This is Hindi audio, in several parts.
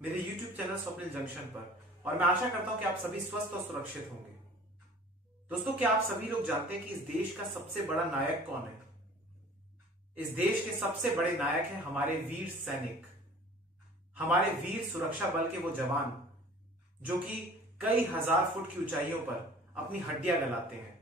मेरे YouTube चैनल स्वप्निल जंक्शन पर। और मैं आशा करता हूं कि आप सभी स्वस्थ और सुरक्षित होंगे। दोस्तों, क्या आप सभी लोग जानते हैं कि इस देश का सबसे बड़ा नायक कौन है? इस देश के सबसे बड़े नायक हैं हमारे वीर सैनिक, हमारे वीर सुरक्षा बल के वो जवान जो कि कई हजार फुट की ऊंचाइयों पर अपनी हड्डियां गलाते हैं,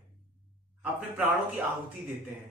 अपने प्राणों की आहुति देते हैं,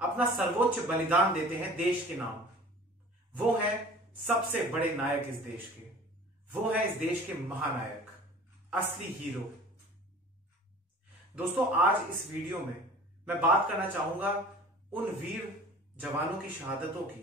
अपना सर्वोच्च बलिदान देते हैं देश के नाम। वो है सबसे बड़े नायक इस देश के, वो है इस देश के महानायक, असली हीरो। दोस्तों, आज इस वीडियो में मैं बात करना चाहूंगा उन वीर जवानों की शहादतों की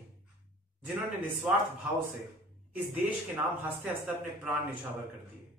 जिन्होंने निस्वार्थ भाव से इस देश के नाम हंसते हंसते अपने प्राण न्यौछावर कर दिए।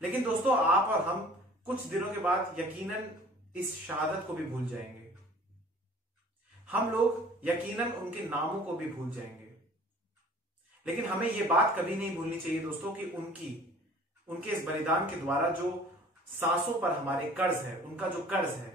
लेकिन दोस्तों, आप और हम कुछ दिनों के बाद यकीनन इस शहादत को भी भूल जाएंगे। हम लोग यकीनन उनके नामों को भी भूल जाएंगे। लेकिन हमें यह बात कभी नहीं भूलनी चाहिए दोस्तों कि उनके इस बलिदान के द्वारा जो सांसों पर हमारे कर्ज है, उनका जो कर्ज है,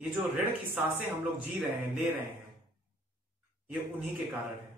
ये जो ऋण की सांसें हम लोग जी रहे हैं, ले रहे हैं, ये उन्हीं के कारण है।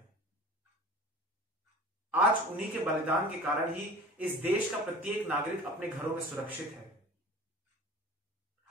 आज उन्हीं के बलिदान के कारण ही इस देश का प्रत्येक नागरिक अपने घरों में सुरक्षित है।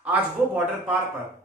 आज वो बॉर्डर पार पर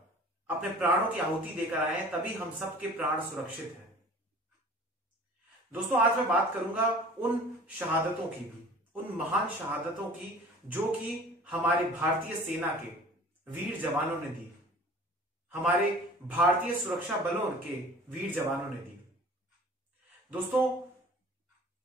अपने प्राणों की आहुति देकर आए हैं, तभी हम सबके प्राण सुरक्षित हैं। दोस्तों, आज मैं बात करूंगा उन शहादतों की भी, उन महान शहादतों की जो कि हमारे भारतीय सेना के वीर जवानों ने दी, हमारे भारतीय सुरक्षा बलों के वीर जवानों ने दी। दोस्तों,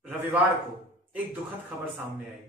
रविवार को एक दुखद खबर सामने आई,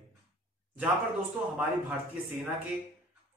जहां पर दोस्तों हमारी भारतीय सेना के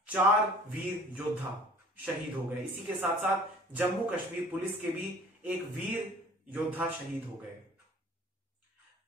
4 वीर योद्धा शहीद हो गए। इसी के साथ साथ जम्मू कश्मीर पुलिस के भी एक वीर योद्धा शहीद हो गए।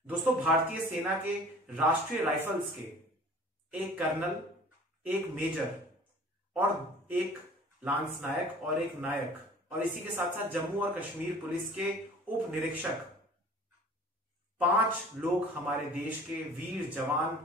दोस्तों, भारतीय सेना के राष्ट्रीय राइफल्स के एक कर्नल, एक मेजर और एक लांस नायक और एक नायक, और इसी के साथ साथ जम्मू और कश्मीर पुलिस के उप निरीक्षक, 5 लोग हमारे देश के वीर जवान,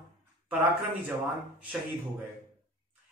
पराक्रमी जवान शहीद हो गए।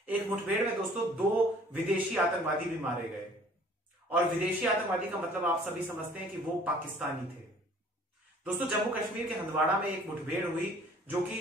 एक मुठभेड़ में दोस्तों 2 विदेशी आतंकवादी भी मारे गए। और विदेशी आतंकवादी का मतलब आप सभी समझते हैं कि वो पाकिस्तानी थे। दोस्तों, जम्मू कश्मीर के हंदवाड़ा में एक मुठभेड़ हुई जो कि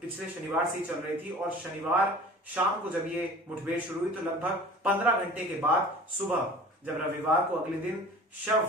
पिछले शनिवार से चल रही थी। और शनिवार शाम को जब ये मुठभेड़ शुरू हुई तो लगभग 15 घंटे के बाद सुबह जब रविवार को अगले दिन शव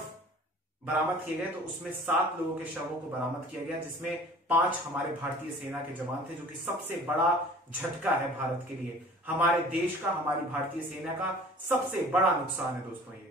बरामद किए गए तो उसमें 7 लोगों के शवों को बरामद किया गया, जिसमें 5 हमारे भारतीय सेना के जवान थे, जो कि सबसे बड़ा झटका है भारत के लिए। हमारे देश का, हमारी भारतीय सेना का सबसे बड़ा नुकसान है दोस्तों ये।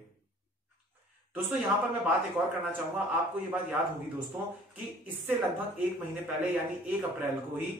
दोस्तों, यहां पर मैं बात एक और करना चाहूंगा। आपको ये बात याद होगी दोस्तों कि इससे लगभग 1 महीने पहले यानी 1 अप्रैल को ही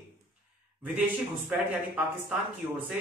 विदेशी घुसपैठ यानी पाकिस्तान की ओर से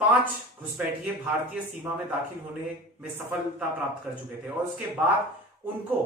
5 घुसपैठिए भारतीय सीमा में दाखिल होने में सफलता प्राप्त कर चुके थे। और उसके बाद उनको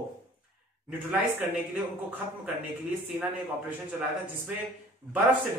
न्यूट्रलाइज करने के लिए, उनको खत्म करने के लिए सेना ने एक ऑपरेशन चलाया था, जिसमें बर्फ से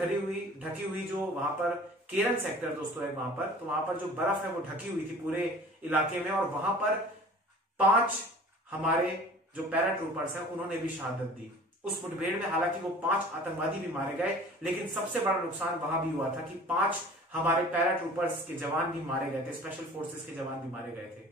ढकी हुई जो वहां पर केरन सेक्टर दोस्तों है, वहां पर, तो वहां पर जो बर्फ है वो ढकी हुई थी पूरे इलाके में। और वहां पर 5 हमारे जो पैराट्रूपर्स हैं उन्होंने भी शहादत दी उस मुठभेड़ में। हालांकि वो 5 आतंकवादी भी मारे गए, लेकिन सबसे बड़ा नुकसान वहां भी हुआ था कि 5 हमारे पैराट्रूपर्स के जवान भी मारे गए थे, स्पेशल फोर्सेस के जवान भी मारे गए थे।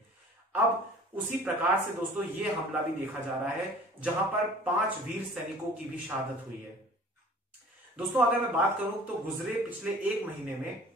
अब उसी प्रकार से दोस्तों ये हमला भी देखा जा रहा है, जहां पर 5 वीर सैनिकों की भी शहादत हुई है। दोस्तों, अगर मैं बात करूं तो गुजरे पिछले 1 महीने में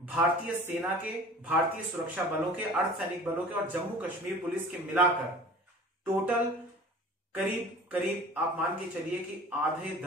भारतीय सेना के, भारतीय सुरक्षा बलों के, अर्धसैनिक बलों के और जम्मू कश्मीर पुलिस के मिलाकर टोटल करीब आप मान के चलिए कि 1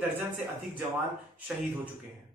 दर्जन से अधिक जवान शहीद हो चुके हैं।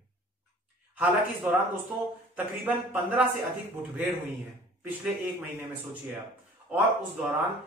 हालांकि इस दौरान दोस्तों तकरीबन 15 से अधिक मुठभेड़ हुई हैं पिछले 1 महीने में, सोचिए आप। और उस दौरान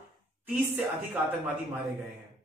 30 से अधिक आतंकवादी मारे गए हैं।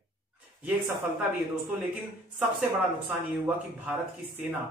ये एक सफलता भी है दोस्तों, लेकिन सबसे बड़ा नुकसान ये हुआ कि भारत की सेना,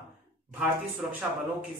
भारतीय सुरक्षा बलों की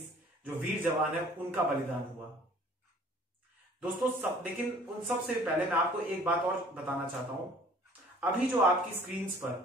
जो वीर जवान है उनका बलिदान हुआ दोस्तों। लेकिन उन सबसे पहले मैं आपको एक बात और बताना चाहता हूं। अभी जो आपकी स्क्रीन्स पर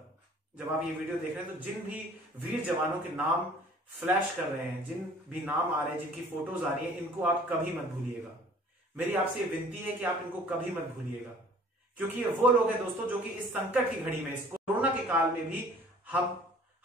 जब आप ये वीडियो देख रहे हैं तो जिन भी वीर जवानों के नाम फ्लैश कर रहे हैं, जिन भी नाम आ रहे हैं, जिनकी फोटोज आ रही है, इनको आप कभी मत भूलिएगा। मेरी आपसे विनती है कि आप इनको कभी मत भूलिएगा, क्योंकि ये वो लोग हैं दोस्तों जो कि इस संकट की घड़ी में, इस कोरोना के काल में भी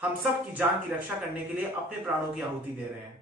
हम सब की जान की रक्षा करने के लिए अपने प्राणों की आहुति दे रहे हैं।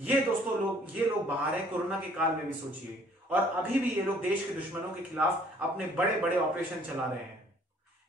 ये दोस्तों ये लोग बाहर हैं कोरोना के काल में भी, सोचिए। और अभी भी ये लोग देश के दुश्मनों के खिलाफ अपने बड़े बड़े ऑपरेशन चला रहे हैं।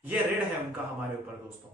ये ऋण है उनका हमारे ऊपर दोस्तों।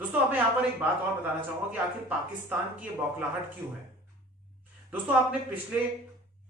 दोस्तों अब मैं यहां पर एक बात और बताना चाहूंगा कि आखिर पाकिस्तान की ये बौखलाहट क्यों है। दोस्तों आपने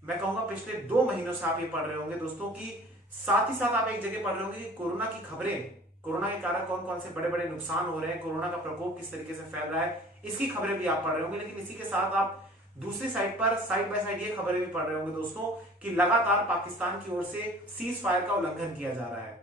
मैं कहूंगा पिछले 2 महीनों से आप ये पढ़ रहे होंगे दोस्तों कि साथ ही साथ आप एक जगह पढ़ रहे होंगे कि कोरोना की खबरें, कोरोना के कारण कौन कौन से बड़े बड़े नुकसान हो रहे हैं, कोरोना का प्रकोप किस तरीके से फैल रहा है, इसकी खबरें भी आप पढ़ रहे होंगे। लेकिन इसी के साथ आप दूसरी साइड पर साइड बाय साइड ये खबरें भी पढ़ रहे होंगे दोस्तों कि लगातार पाकिस्तान की ओर से सीज फायर का उल्लंघन किया जा रहा है,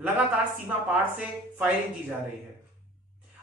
लगातार सीमा पार से फायरिंग की जा रही है।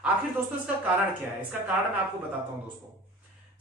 आखिर दोस्तों इसका कारण क्या है? इसका कारण मैं आपको बताता हूं दोस्तों।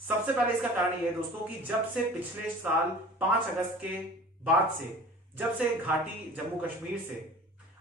सबसे पहले इसका कारण यह है दोस्तों कि जब से पिछले साल 5 अगस्त के बाद से, जब से घाटी जम्मू कश्मीर से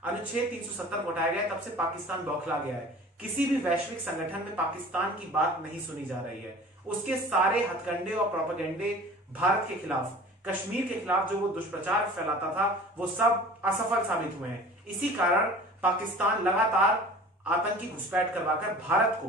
अनुच्छेद 370 को हटाया गया, तब से पाकिस्तान बौखला गया है। किसी भी वैश्विक संगठन में पाकिस्तान की बात नहीं सुनी जा रही है। उसके सारे हथकंडे और प्रोपेगेंडे भारत के खिलाफ, कश्मीर के खिलाफ जो वो दुष्प्रचार फैलाता था, वो सब असफल साबित हुए हैं। इसी कारण पाकिस्तान लगातार आतंकी घुसपैठ करवाकर भारत को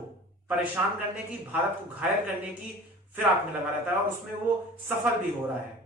परेशान करने की, भारत को घायल करने की फिराक में लगा रहता है और उसमें वो सफल भी हो रहा है।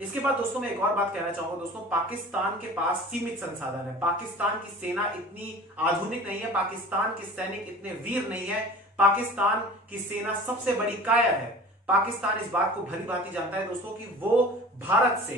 इसके बाद दोस्तों मैं एक और बात कहना चाहूंगा दोस्तों, पाकिस्तान के पास सीमित संसाधन है। पाकिस्तान की सेना इतनी आधुनिक नहीं है, पाकिस्तान के सैनिक इतने वीर नहीं है, पाकिस्तान की सेना सबसे बड़ी कायर है। पाकिस्तान इस बात को भली भांति जानता है दोस्तों कि वो भारत से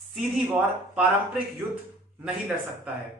सीधी वॉर, पारंपरिक युद्ध नहीं लड़ सकता है।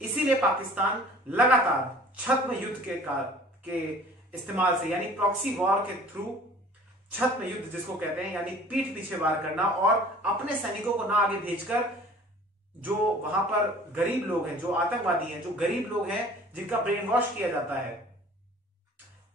इसीलिए पाकिस्तान लगातार छद्म युद्ध के इस्तेमाल से, यानी प्रॉक्सी वॉर के थ्रू, छद्म युद्ध जिसको कहते हैं, यानी पीठ पीछे वार करना और अपने सैनिकों को ना आगे भेजकर जो वहां पर गरीब लोग हैं, जो आतंकवादी हैं, जो गरीब लोग हैं जिनका ब्रेन वॉश किया जाता है,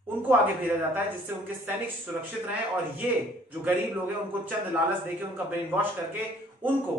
उनको आगे भेजा जाता है जिससे उनके सैनिक सुरक्षित रहें और ये जो गरीब लोग हैं उनको चंद लालच देके, उनका ब्रेन वॉश करके उनको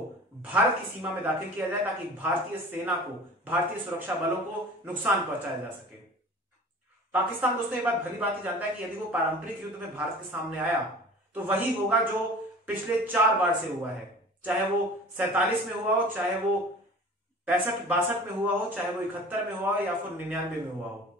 भारत की सीमा में दाखिल किया जाए ताकि भारतीय सेना को, भारतीय सुरक्षा बलों को नुकसान पहुंचाया जा सके। पाकिस्तान दोस्तों ये बात भली भांति जानता है कि यदि वो पारंपरिक युद्ध में भारत के सामने आया तो वही होगा जो पिछले 4 बार से हुआ है, चाहे वो 47 में हुआ हो, चाहे वो 65-62 में हुआ हो, चाहे वो 71 में हुआ हो या फिर 99 में हुआ हो।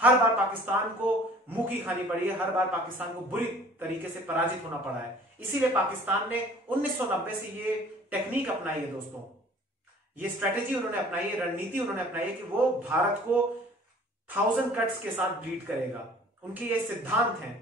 हर बार पाकिस्तान को मुंह की खानी पड़ी है, हर बार पाकिस्तान को बुरी तरीके से पराजित होना पड़ा है। इसीलिए पाकिस्तान ने 1990 से ये टेक्निक अपनाई है दोस्तों, ये स्ट्रेटेजी उन्होंने अपनाई है, रणनीति उन्होंने अपनाई है कि वो भारत को 1000 कट्स के साथ ब्लीड करेगा। उनके ये सिद्धांत हैं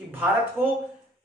कि भारत को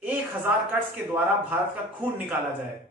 1000 कट्स के द्वारा भारत का खून निकाला जाए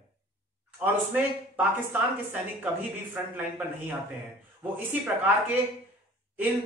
और उसमें पाकिस्तान के सैनिक कभी भी फ्रंट लाइन पर नहीं आते हैं। वो इसी प्रकार के इन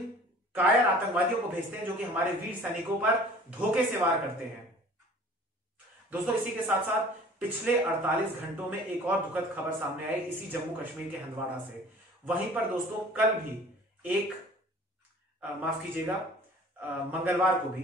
कायर आतंकवादियों को भेजते हैं जो कि हमारे वीर सैनिकों पर धोखे से वार करते हैं। दोस्तों इसी के साथ साथ पिछले 48 घंटों में एक और दुखद खबर सामने आई इसी जम्मू कश्मीर के हंदवाड़ा से। वहीं पर दोस्तों कल भी एक माफ कीजिएगा, मंगलवार को भी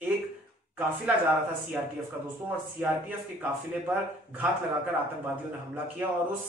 एक काफिला जा रहा था सीआरपीएफ का दोस्तों, और सीआरपीएफ के काफिले पर घात लगाकर आतंकवादियों ने हमला किया और उस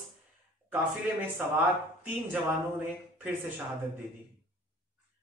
काफिले में सवार 3 जवानों ने फिर से शहादत दे दी।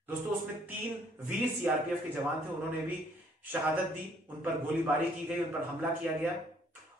दोस्तों उसमें 3 वीर सीआरपीएफ के जवान थे, उन्होंने भी शहादत दी, उन पर गोलीबारी की गई, उन पर हमला किया गया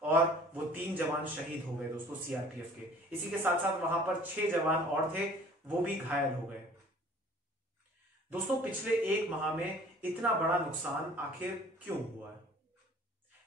और वो 3 जवान शहीद हो गए दोस्तों सीआरपीएफ के। इसी के साथ साथ वहां पर 6 जवान और थे, वो भी घायल हो गए। दोस्तों पिछले 1 माह में इतना बड़ा नुकसान आखिर क्यों हुआ है?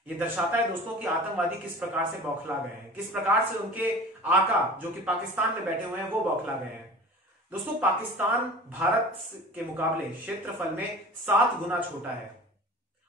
यह दर्शाता है दोस्तों कि आतंकवादी किस प्रकार से बौखला गए हैं, किस प्रकार से उनके आका जो कि पाकिस्तान में बैठे हुए हैं वो बौखला गए हैं। दोस्तों पाकिस्तान भारत के मुकाबले क्षेत्रफल में 7 गुना छोटा है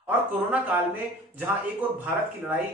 और कोरोना काल में जहां एक और भारत की लड़ाई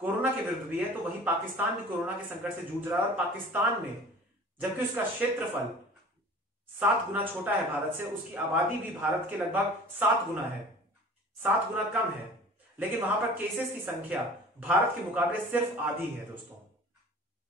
कोरोना के विरुद्ध भी है, तो वहीं पाकिस्तान भी कोरोना के संकट से जूझ रहा है और पाकिस्तान में जबकि उसका क्षेत्रफल 7 गुना छोटा है भारत से, उसकी आबादी भी भारत के लगभग 7 गुना है, 7 गुना कम है, लेकिन वहां पर केसेस की संख्या भारत के मुकाबले सिर्फ आधी है दोस्तों।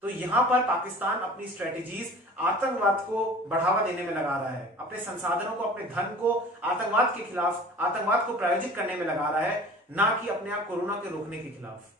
तो यहां पर पाकिस्तान अपनी स्ट्रेटेजीज आतंकवाद को बढ़ावा देने में लगा रहा है, अपने संसाधनों को, अपने धन को आतंकवाद के खिलाफ, आतंकवाद को प्रायोजित करने में लगा रहा है, ना कि अपने आप कोरोना के रोकने के खिलाफ।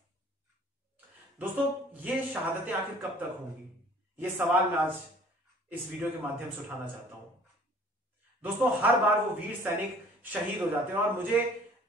दोस्तों ये शहादतें आखिर कब तक होंगी, ये सवाल मैं आज इस वीडियो के माध्यम से उठाना चाहता हूं। दोस्तों हर बार वो वीर सैनिक शहीद हो जाते हैं और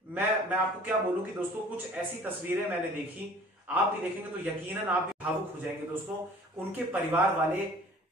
मैं आपको क्या बोलूं कि दोस्तों कुछ ऐसी तस्वीरें मैंने देखी, आप भी देखेंगे तो यकीनन आप भी भावुक हो जाएंगे दोस्तों। उनके परिवार वाले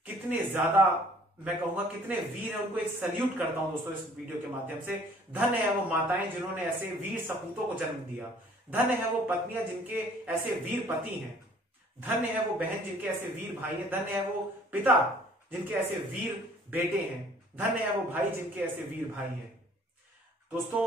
कितने ज्यादा, मैं कहूंगा कितने वीर है, उनको एक सल्यूट करता हूं दोस्तों इस वीडियो के माध्यम से। धन्य है वो माताएं जिन्होंने ऐसे वीर सपूतों को जन्म दिया, धन्य है वो पत्नियां जिनके ऐसे वीर पति हैं, धन्य है वो बहन जिनके ऐसे वीर भाई हैं, धन्य है वो पिता जिनके ऐसे वीर बेटे हैं, धन्य है वो भाई जिनके ऐसे वीर भाई हैं। दोस्तों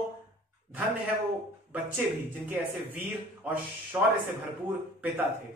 धन्य है वो बच्चे भी जिनके ऐसे वीर और शौर्य से भरपूर पिता थे।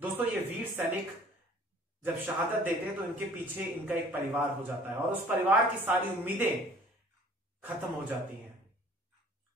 दोस्तों ये वीर सैनिक जब शहादत देते हैं तो इनके पीछे इनका एक परिवार हो जाता है और उस परिवार की सारी उम्मीदें खत्म हो जाती हैं।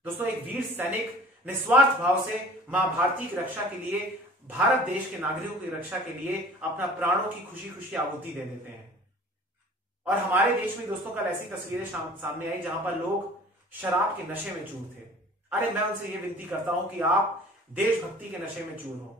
दोस्तों एक वीर सैनिक निस्वार्थ भाव से मां भारती की रक्षा के लिए, भारत देश के नागरिकों की रक्षा के लिए अपना प्राणों की खुशी खुशी आहुति दे देते हैं। और हमारे देश में दोस्तों कल ऐसी तस्वीरें सामने आई जहां पर लोग शराब के नशे में चूर थे। अरे मैं उनसे यह विनती करता हूं कि आप देशभक्ति के नशे में चूर हो।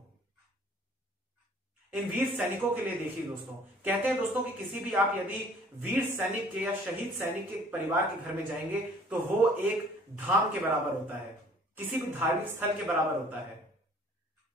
इन वीर सैनिकों के लिए देखिए दोस्तों, कहते हैं दोस्तों कि किसी भी आप यदि वीर सैनिक के या शहीद सैनिक के परिवार के घर में जाएंगे तो वो एक धाम के बराबर होता है, किसी भी धार्मिक स्थल के बराबर होता है।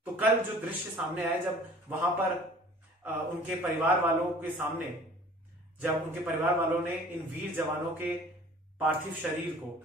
तो कल जो दृश्य सामने आया जब वहां पर उनके परिवार वालों के सामने, जब उनके परिवार वालों ने इन वीर जवानों के पार्थिव शरीर को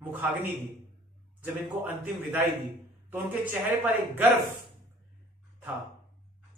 मुखाग्नि दी, जब इनको अंतिम विदाई दी, तो उनके चेहरे पर एक गर्व था।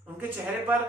उनके चेहरे पर,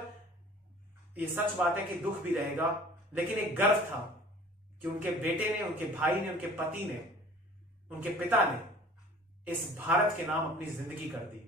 ये सच बात है कि दुख भी रहेगा, लेकिन एक गर्व था कि उनके बेटे ने, उनके भाई ने, उनके पति ने, उनके पिता ने इस भारत के नाम अपनी जिंदगी कर दी।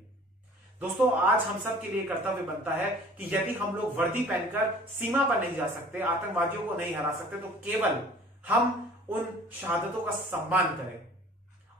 दोस्तों आज हम सब के लिए कर्तव्य बनता है कि यदि हम लोग वर्दी पहनकर सीमा पर नहीं जा सकते, आतंकवादियों को नहीं हरा सकते, तो केवल हम उन शहादतों का सम्मान करें।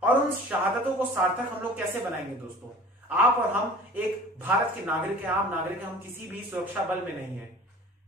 और उन शहादतों को सार्थक हम लोग कैसे बनाएंगे दोस्तों? आप और हम एक भारत के नागरिक हैं, आम नागरिक हैं, हम किसी भी सुरक्षा बल में नहीं है,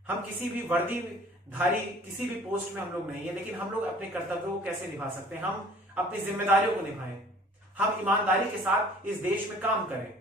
हम किसी भी वर्दीधारी किसी भी पोस्ट में हम लोग नहीं है, लेकिन हम लोग अपने कर्तव्यों को कैसे निभा सकते हैं? हम अपनी जिम्मेदारियों को निभाएं, हम ईमानदारी के साथ इस देश में काम करें,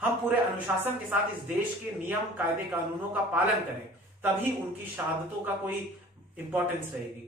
हम पूरे अनुशासन के साथ इस देश के नियम कायदे कानूनों का पालन करें, तभी उनकी शहादतों का कोई इंपॉर्टेंस रहेगी।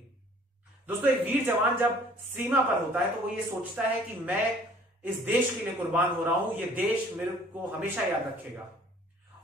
दोस्तों एक वीर जवान जब सीमा पर होता है तो वो ये सोचता है कि मैं इस देश के लिए कुर्बान हो रहा हूं, ये देश मेरे को हमेशा याद रखेगा।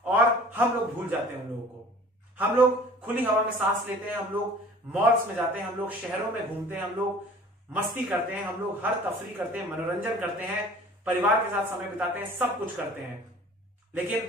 और हम लोग भूल जाते हैं उन लोगों को। हम लोग खुली हवा में सांस लेते हैं, हम लोग मॉल्स में जाते हैं, हम लोग शहरों में घूमते हैं, हम लोग मस्ती करते हैं, हम लोग हर तफरी करते हैं, मनोरंजन करते हैं, परिवार के साथ समय बिताते हैं, सब कुछ करते हैं, लेकिन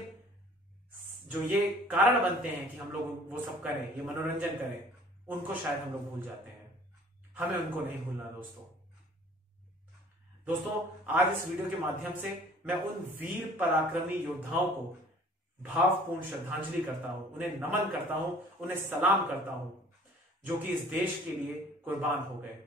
जो ये कारण बनते हैं कि हम लोग वो सब करें, ये मनोरंजन करें, उनको शायद हम लोग भूल जाते हैं। हमें उनको नहीं भूलना दोस्तों आज इस वीडियो के माध्यम से मैं उन वीर पराक्रमी योद्धाओं को भावपूर्ण श्रद्धांजलि करता हूं, उन्हें नमन करता हूं, उन्हें सलाम करता हूं, जो कि इस देश के लिए कुर्बान हो गए,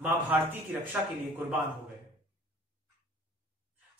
मां भारती की रक्षा के लिए कुर्बान हो गए।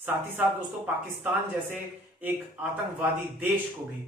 साथ ही साथ दोस्तों पाकिस्तान जैसे एक आतंकवादी देश को भी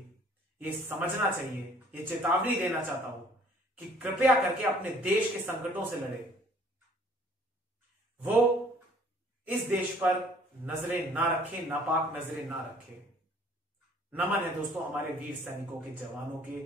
ये समझना चाहिए, ये चेतावनी देना चाहता हूं कि कृपया करके अपने देश के संकटों से लड़े, वो इस देश पर नजरें ना रखे, नापाक नजरें ना रखे। नमन है दोस्तों हमारे वीर सैनिकों के, जवानों के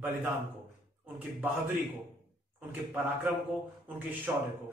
बलिदान को, उनकी बहादुरी को, उनके पराक्रम को, उनके शौर्य को।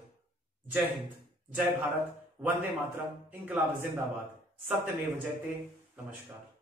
जय हिंद, जय भारत, वंदे मातरम, इंकलाब जिंदाबाद, सत्यमेव जयते। नमस्कार।